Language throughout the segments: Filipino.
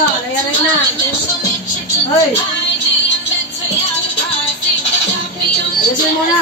Layarin na. Hoy! Ayusin mo na.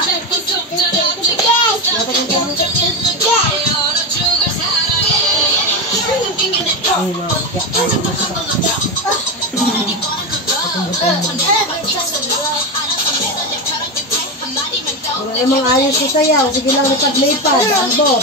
Wala namang ayos sa sayaw. Sige lang lipad-lipad. Ambot.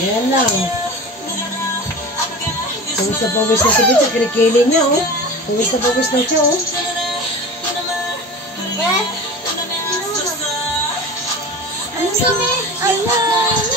Yan lang. Pawis na pawis na sabi sa kirikili niya, oh. Pawis na pawis na siya, oh. Ano sabi?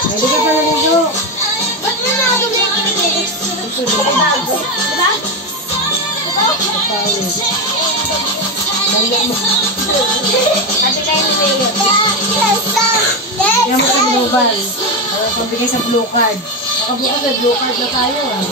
Pwede ka pa naligo. Ba't mo na ako tumikilis? Bago. Diba? Pawis. Lala mo. Kasi kayo ni Mayo. Kaya mo sa global. Pambigay sa blue card. Nakabukas sa blue card na tayo, ah.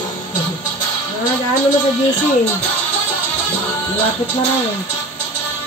Ano na sa GC, eh. Malapit na rin.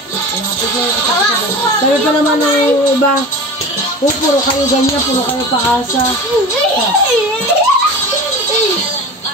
Malapit na rin. Sabi pa naman ng iba, oh, puro kayo ganyan, puro kayo paasa.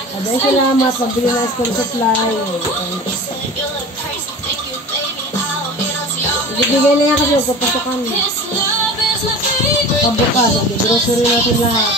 Sabi, salamat, pambili na school supply. Ibigay na yan kasi magpapasokan. Pambukas, grocery natin lahat.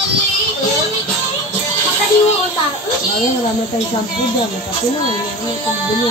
Makaliwa ko ta. Ayun, wala na tayong shampoo dyan. Kasi na, yung pambili.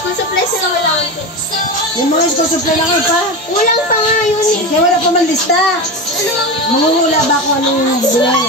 Kung supply sila wala ko. Yung mga school supply na kayo pa. Kulang pa nga yun eh. Kaya wala pa man lista. Ano lang? Mangungula ba ako anong bilang?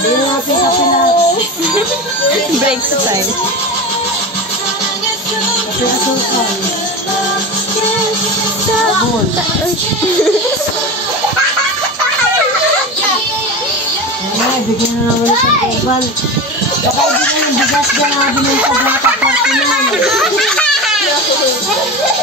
Hindi natin sa pila. Break sa time. Kasi asukan. Sabon. Ay, bigyan na naman sa global. Baka ibigay yung bigas dyan na binunta dyan sa party na.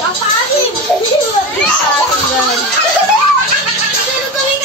Kapagin! Sino kami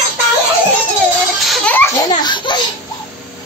katawin? Yan na.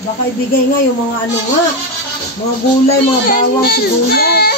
Baka ibigay nga yung mga ano nga. Mga gulay, mga bawang sibuyas.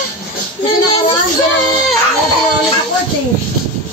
Kasi nakaraan dyan ang pinangalit sa korte.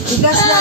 Bigas na.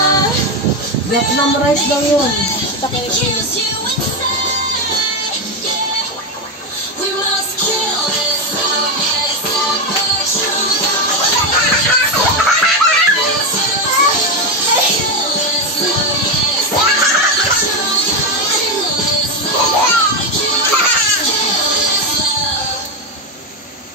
Vietnam rice daw yun.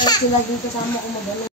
Kasi laging kasama ko magaling.